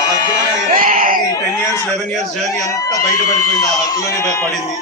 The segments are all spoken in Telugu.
ఆ హక్కులోనే 10 years 11 years జర్నీ అంతా బయటపడిపోయింది, ఆ హక్కులోనే పడింది.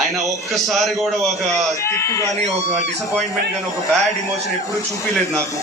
ఆయన ఒక్కసారి కూడా ఒక తిట్టు కానీ, ఒక డిసప్పాయింట్మెంట్ కానీ, ఒక బ్యాడ్ ఎమోషన్ ఎప్పుడు చూపించలేదు నాకు.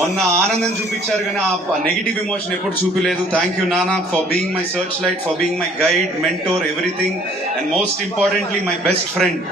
మొన్న ఆనందం చూపించారు కానీ ఆ నెగిటివ్ ఎమోషన్ ఎప్పుడు చూపించలేదు. థ్యాంక్ యూ నానా for being my search light, for being my guide, mentor, everything, and most importantly my best friend.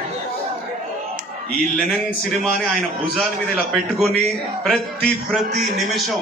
ఈ లెనిన్ సినిమాని ఆయన భుజాల మీద ఇలా పెట్టుకొని ప్రతి నిమిషం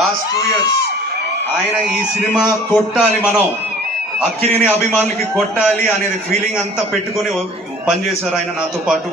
లాస్ట్ 2 years ఆయన ఈ సినిమా కొట్టాలి, మనం అక్కినేని అభిమానులకి కొట్టాలి అనేది ఫీలింగ్ అంతా పెట్టుకొని పనిచేశారు ఆయన నాతో పాటు.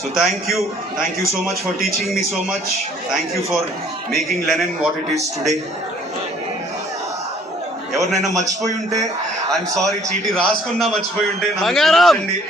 So thank you so much for teaching me so much. Thank you for making Lenin what it is today. ఎవరినైనా మర్చిపోయి ఉంటే ఐఎమ్ సారీ, చీటీ రాసుకున్నా మర్చిపోయి ఉంటే నన్ను.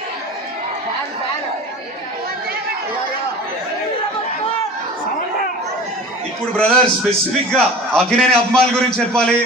ఇప్పుడు బ్రదర్ స్పెసిఫిక్ గా అక్కినేని అభిమానుల గురించి చెప్పాలి.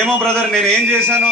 ఏమో బ్రదర్, నేను ఏం చేశాను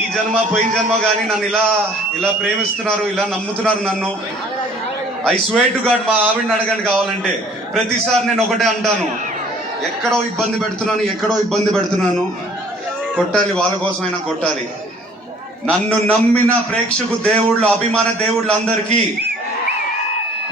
ఈ జన్మ పోయిన జన్మ కానీ నన్ను ఇలా ప్రేమిస్తున్నారు, ఇలా నమ్ముతున్నారు నన్ను. ఐ స్వేర్ టు గాడ్, మా ఆవిడని అడగండి కావాలంటే. ప్రతిసారి నేను ఒకటే అంటాను, ఎక్కడో ఇబ్బంది పెడుతున్నాను, కొట్టాలి, వాళ్ళ కోసమైనా కొట్టాలి. నన్ను నమ్మిన ప్రేక్షకు దేవుళ్ళు, అభిమాన దేవుళ్ళు అందరికీ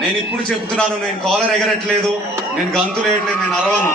నేను ఇప్పుడు చెప్తున్నాను, నేను కాలర్ ఎగరట్లేదు, నేను గంతులు వేయట్లేదు, నేను అరవను,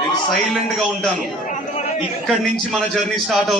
నేను సైలెంట్ గా ఉంటాను. ఇక్కడి నుంచి మన జర్నీ స్టార్ట్ అవుతుంది.